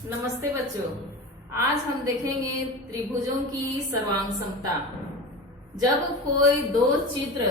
नमस्ते बच्चों। आज हम देखेंगे त्रिभुजों की सर्वांग समता। जब कोई दो चित्र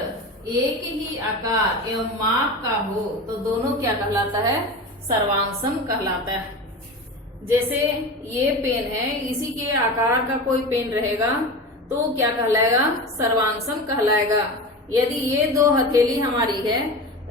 एक ही आकार एवं माप का हो तो दोनों क्या कहलाता है? सर्वांग सम कहलाता है। जैसे ये पेन है, इसी के आकार का कोई पेन रहेगा तो क्या कहलाएगा? सर्वांग सम कहलाएगा। यदि ये दो हथेली हमारी है,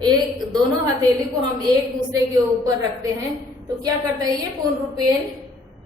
एक दोनों हथेली को हम एक दूसरे के ऊपर रखते हैं तो क्या करता है? ये पूर्ण पेन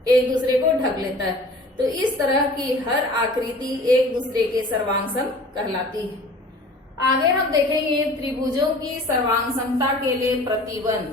एक दूसरे को ढक लेता है। तो इस तरह की हर आकृति एक दूसरे के सर्वांग सम कहलाती है। आगे हम देखेंगे त्रिभुजों की सर्वांग समता के लिए प्रतिबंध,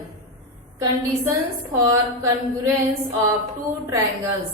conditions for congruence of two triangles.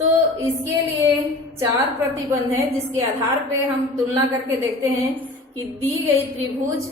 तो इसके लिए 4 प्रतिबंध है जिसके आधार पे हम तुलना करके देखते हैं कि दी गई त्रिभुज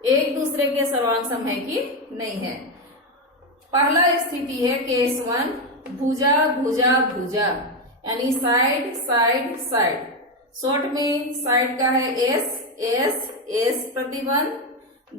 एक दूसरे के सर्वांग सम है कि नहीं है। पहला स्थिति है केस 1, भुजा भुजा भुजा, यानी साइड साइड साइड। शॉर्ट में साइड का है एस प्रतिबंध।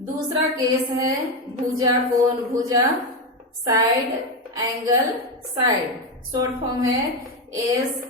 दूसरा केस है भुजा कोण भुजा, side angle side, short form है एस।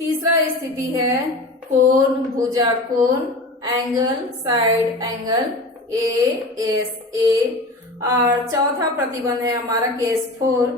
तीसरा स्थिति है कोण भुजा कोण, एंगल साइड एंगल ए। और चौथा प्रतिबंध है हमारा केस 4,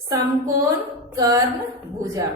समकोण कर्ण भुजा।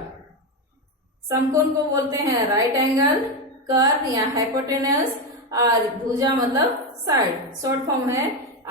समकोण को बोलते हैं राइट एंगल, कर्ण या हाइपोटेनस, और भुजा मतलब साइड, शॉर्ट फॉर्म है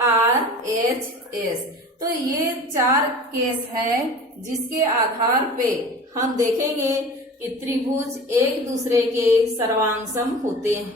RHS। तो ये 4 केस है जिसके आधार पे हम देखेंगे कि त्रिभुज एक दूसरे के सर्वांग सम होते हैं।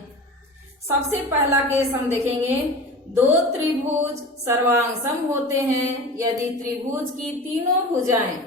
सबसे पहला केस हम देखेंगे, दो त्रिभुज सर्वांग सम होते हैं यदि त्रिभुज की तीनों भुजाएं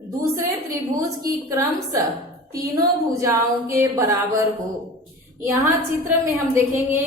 दूसरे त्रिभुज की क्रमशः तीनों भुजाओं के बराबर हो। यहाँ चित्र में हम देखेंगे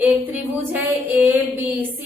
एक त्रिभुज है ABC,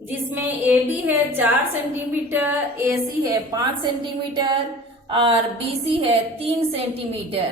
जिसमें AB है 4 सेंटीमीटर, AC है 5 सेंटीमीटर और BC है 3 सेंटीमीटर।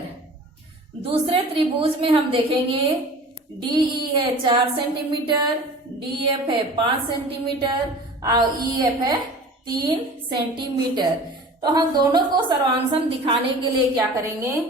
दूसरे त्रिभुज में हम देखेंगे DE है 4 सेंटीमीटर, DF है 5 सेंटीमीटर और EF है 3 सेंटीमीटर। तो हम दोनों को सर्वांग सम दिखाने के लिए क्या करेंगे?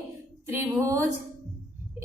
त्रिभुज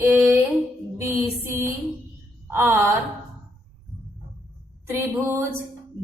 ABC और त्रिभुज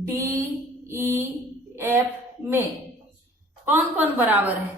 DEF में कौन कौन बराबर है?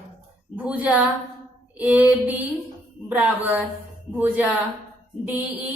भुजा AB बराबर भुजा DE,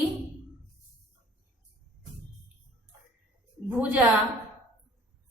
भुजा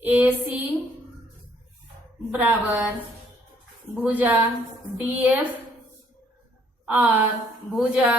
AC बराबर भुजा DF और भुजा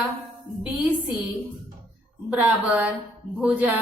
BC बराबर भुजा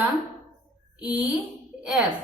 EF।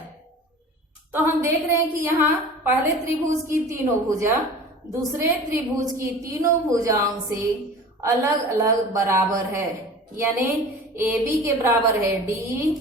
तो हम देख रहे हैं कि यहाँ पहले त्रिभुज की तीनों भुजा दूसरे त्रिभुज की तीनों भुजाओं से अलग अलग बराबर है, यानी AB के बराबर है DE,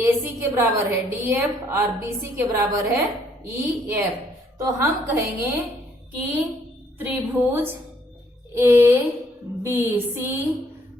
AC के बराबर है DF और BC के बराबर है EF। तो हम कहेंगे कि त्रिभुज ABC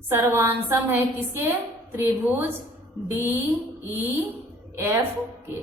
सर्वांग सम है किसके? त्रिभुज DEF के।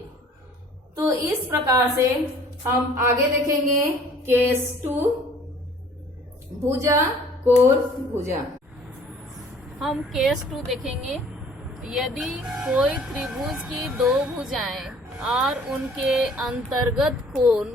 तो इस प्रकार से हम आगे देखेंगे केस 2, भुजा कोण भुजा। हम केस 2 देखेंगे। यदि कोई त्रिभुज की दो भुजाएं और उनके अंतर्गत कोण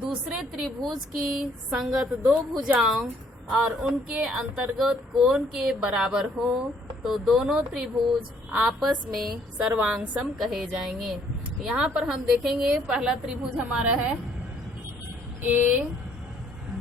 दूसरे त्रिभुज की संगत दो भुजाओं और उनके अंतर्गत कोण के बराबर हो तो दोनों त्रिभुज आपस में सर्वांग सम कहे जाएंगे। यहाँ पर हम देखेंगे पहला त्रिभुज हमारा है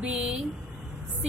ABC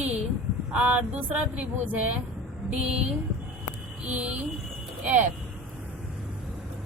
और दूसरा त्रिभुज है DEF।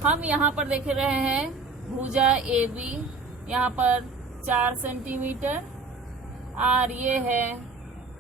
हम यहाँ पर देख रहे हैं भुजा AB यहाँ पर 4 सेंटीमीटर और ये है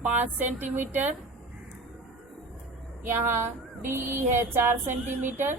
5 सेंटीमीटर। यहाँ DE है 4 सेंटीमीटर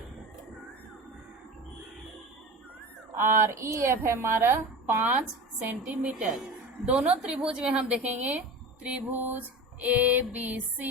और EF है हमारा 5 सेंटीमीटर। दोनों त्रिभुज में हम देखेंगे त्रिभुज ABC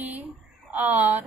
और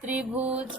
त्रिभुज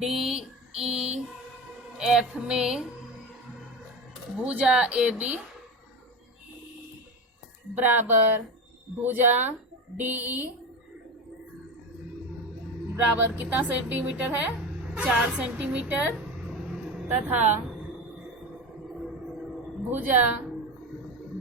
DEF एफ में भुजा ए बी बराबर भुजा डी ई बराबर कितना सेंटीमीटर है? 4 सेंटीमीटर, तथा भुजा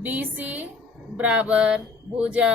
बी सी बराबर भुजा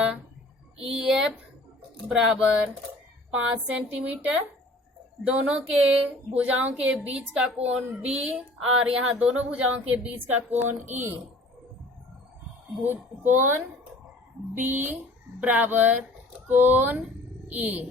ई एफ बराबर 5 सेंटीमीटर। दोनों के भुजाओं के बीच का कोण बी और यहाँ दोनों भुजाओं के बीच का कोण ई। कोण बी बराबर कोण ई,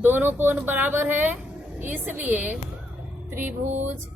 दोनों कोण बराबर है, इसलिए त्रिभुज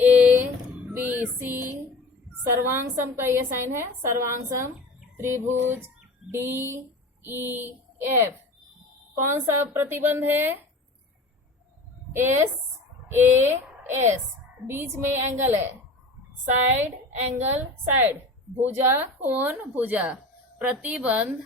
ए बी सी सर्वांग सम का ये साइन है, सर्वांग सम त्रिभुज डी ई एफ। कौन सा प्रतिबंध है? एस ए एस, बीच में एंगल है, साइड एंगल साइड, भुजा कोण भुजा, प्रतिबंध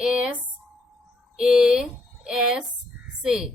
एस ए एस से।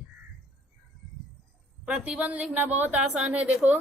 प्रतिबंध लिखना बहुत आसान है। देखो,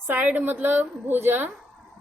साइड मतलब भुजा,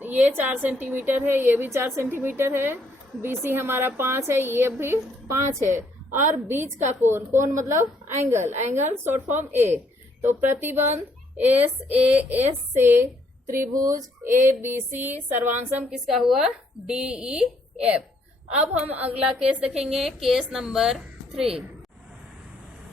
ये 4 सेंटीमीटर है, ये भी 4 सेंटीमीटर है, बीसी हमारा 5 है, ये भी 5 है, और बीच का कोण, कोण मतलब एंगल, एंगल शॉर्ट फॉर्म ए। तो प्रतिबंध एस ए एस से त्रिभुज ए बी सी सर्वांग सम किसका हुआ? D E F. अब हम अगला केस देखेंगे, केस नंबर 3।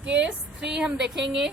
केस 3 हम देखेंगे,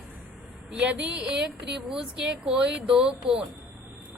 यदि एक त्रिभुज के कोई दो कोण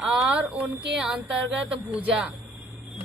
और उनके अंतर्गत भुजा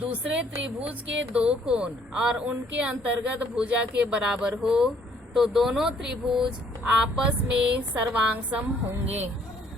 दूसरे त्रिभुज के दो कोण और उनके अंतर्गत भुजा के बराबर हो, तो दोनों त्रिभुज आपस में सर्वांग सम होंगे।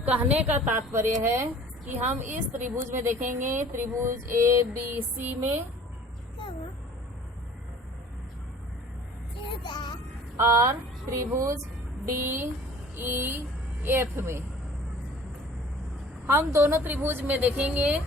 कहने का तात्पर्य है कि हम इस त्रिभुज में देखेंगे, त्रिभुज ए बी सी में और त्रिभुज डी ई एफ में, हम दोनों त्रिभुज में देखेंगे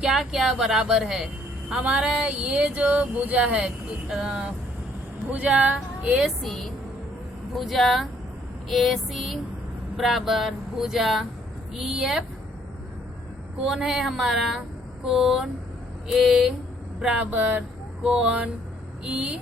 क्या क्या बराबर है। हमारा ये जो भुजा है, भुजा ए सी बराबर भुजा ई एफ। कोण है हमारा? कोण ए बराबर कोण ई,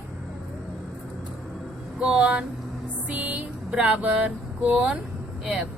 कोण सी बराबर कोण एफ।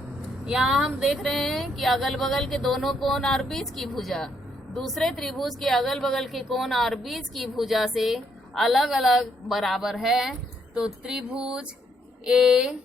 यहाँ हम देख रहे हैं कि अगल बगल के दोनों कोण और बीच की भुजा दूसरे त्रिभुज के अगल बगल के कोण और बीच की भुजा से अलग अलग बराबर है। तो त्रिभुज ए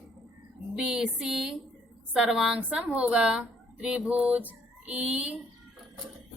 बी सी सर्वांग सम होगा त्रिभुज ई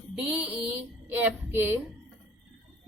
डी ई एफ के।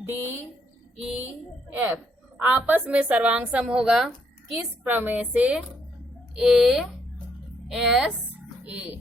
डी ई एफ आपस में सर्वांग सम होगा किस प्रमेय से? A S A.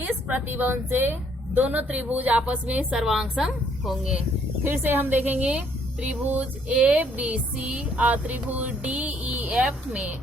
इस प्रतिबंध से दोनों त्रिभुज आपस में सर्वांग सम होंगे। फिर से हम देखेंगे, त्रिभुज ए बी सी और त्रिभुज डी ई एफ में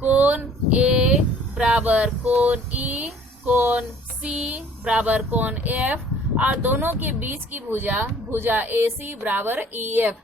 कोण ए बराबर कोण ई, कोण सी बराबर कोण एफ, और दोनों के बीच की भुजा ए सी बराबर ई एफ।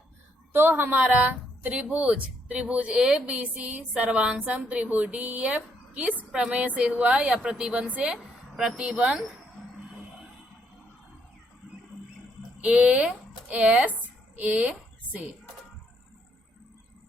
तो हमारा त्रिभुज ए बी सी सर्वांग सम त्रिभुज डी ई एफ किस प्रमेय से हुआ या प्रतिबंध से? प्रतिबंध ए एस ए से।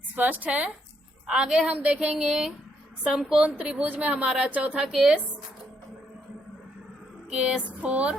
स्पष्ट है? आगे हम देखेंगे समकोण त्रिभुज में हमारा चौथा केस, केस 4।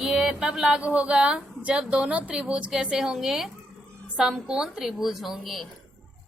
ये तब लागू होगा जब दोनों त्रिभुज कैसे होंगे? समकोण त्रिभुज होंगे।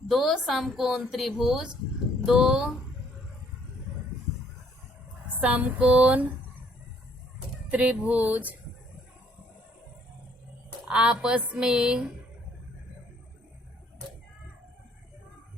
दो समकोण त्रिभुज, दो समकोण त्रिभुज आपस में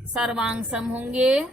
सर्वांग सम होंगे।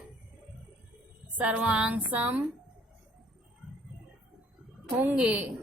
सर्वांग सम होंगे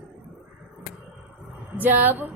जब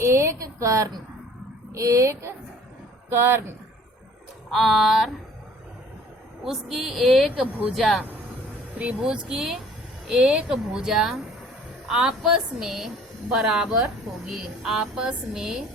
एक कर्ण और उसकी एक भुजा, त्रिभुज की एक भुजा आपस में बराबर होगी, आपस में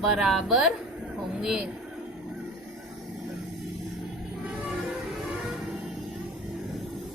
बराबर होंगे।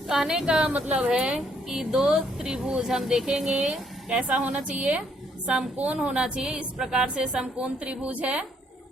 कहने का मतलब है कि दो त्रिभुज हम देखेंगे कैसा होना चाहिए, समकोण होना चाहिए। इस प्रकार से समकोण त्रिभुज है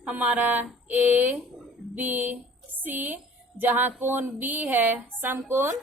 हमारा ए बी सी, जहां कोण बी है समकोण।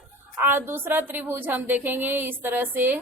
और दूसरा त्रिभुज हम देखेंगे इस तरह से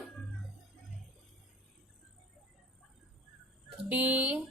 डी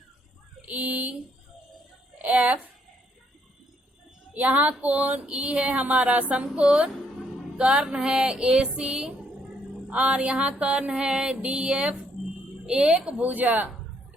ई एफ, यहाँ कोण ई है हमारा समकोण, कर्ण है ए सी और यहाँ कर्ण है डी एफ। एक भुजा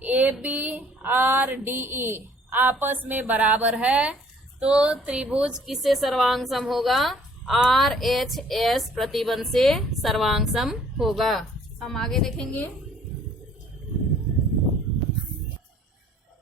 ए बी और डी ई आपस में बराबर है, तो त्रिभुज किससे सर्वांगसम होगा, आर एच एस प्रतिबंध से सर्वांगसम होगा। हम आगे देखेंगे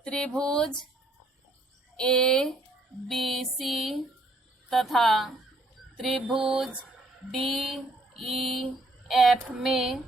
त्रिभुज ए बी सी तथा त्रिभुज डी ई एफ में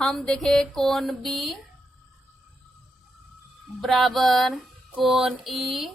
हम देखे कोण बी बराबर कोण ई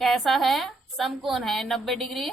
कैसा है, समकोण है 90 डिग्री।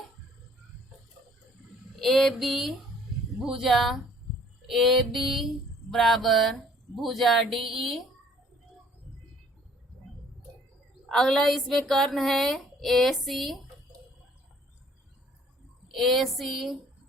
ए बी भुजा ए बी बराबर भुजा डी ई। अगला इसमें कर्ण है ए सी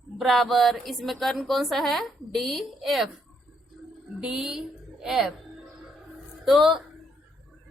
बराबर, इसमें कर्ण कौन सा है, डी एफ। तो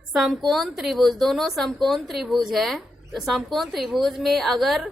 समकोण त्रिभुज, दोनों समकोण त्रिभुज है। तो समकोण त्रिभुज में अगर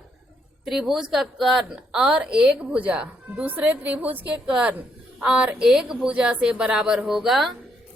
त्रिभुज का कर्ण और एक भुजा दूसरे त्रिभुज के कर्ण और एक भुजा से बराबर होगा,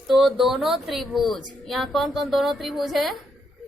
तो दोनों त्रिभुज, यहाँ कौन कौन दोनों त्रिभुज है,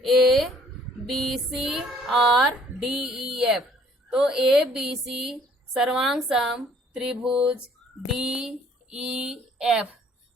ए बी सी और डी ई एफ। तो ए बी सी सर्वांगसम त्रिभुज डी ई एफ।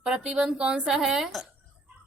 प्रतिबंध कौन सा है,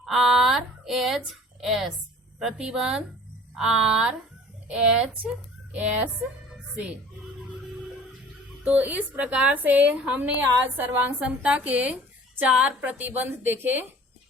आर एच एस, प्रतिबंध आर एच एस से। तो इस प्रकार से हमने आज सर्वांगसमता के 4 प्रतिबंध देखे।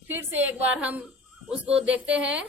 फिर से एक बार हम उसको देखते हैं।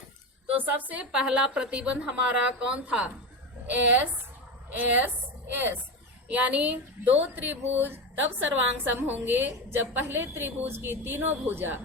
तो सबसे पहला प्रतिबंध हमारा कौन था, एस एस एस, यानी दो त्रिभुज तब सर्वांगसम होंगे जब पहले त्रिभुज की तीनों भुजा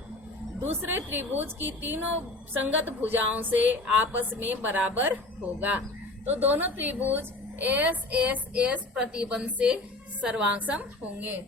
दूसरे त्रिभुज की तीनों संगत भुजाओं से आपस में बराबर होगा। तो दोनों त्रिभुज एस एस एस प्रतिबंध से सर्वांगसम होंगे।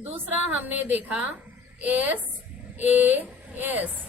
दूसरा हमने देखा एस ए एस,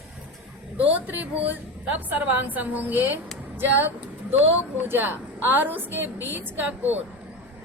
दो त्रिभुज तब सर्वांगसम होंगे जब दो भुजा और उसके बीच का कोण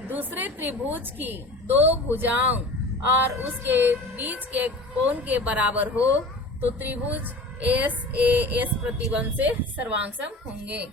दूसरे त्रिभुज की दो भुजाओं और उसके बीच के कोण के बराबर हो, तो त्रिभुज एस ए एस प्रतिबंध से सर्वांगसम होंगे।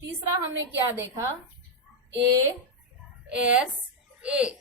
तीसरा हमने क्या देखा, ए एस ए,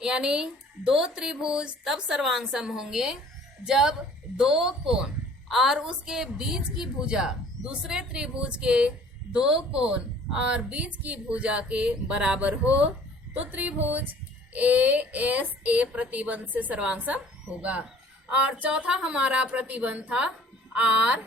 यानी दो त्रिभुज तब सर्वांगसम होंगे जब दो कोण और उसके बीच की भुजा दूसरे त्रिभुज के दो कोण और बीच की भुजा के बराबर हो, तो त्रिभुज ए एस ए प्रतिबंध से सर्वांगसम होगा। और चौथा हमारा प्रतिबंध था आर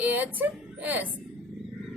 एच एस।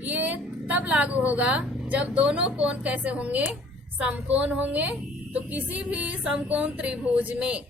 ये तब लागू होगा जब दोनों कोण कैसे होंगे, समकोण होंगे। तो किसी भी समकोण त्रिभुज में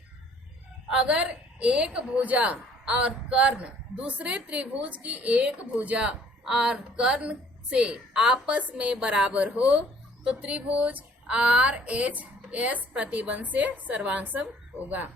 अगर एक भुजा और कर्ण दूसरे त्रिभुज की एक भुजा और कर्ण से आपस में बराबर हो, तो त्रिभुज आर एच एस प्रतिबंध से सर्वांगसम होगा।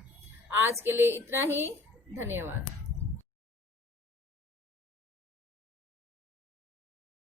आज के लिए इतना ही, धन्यवाद।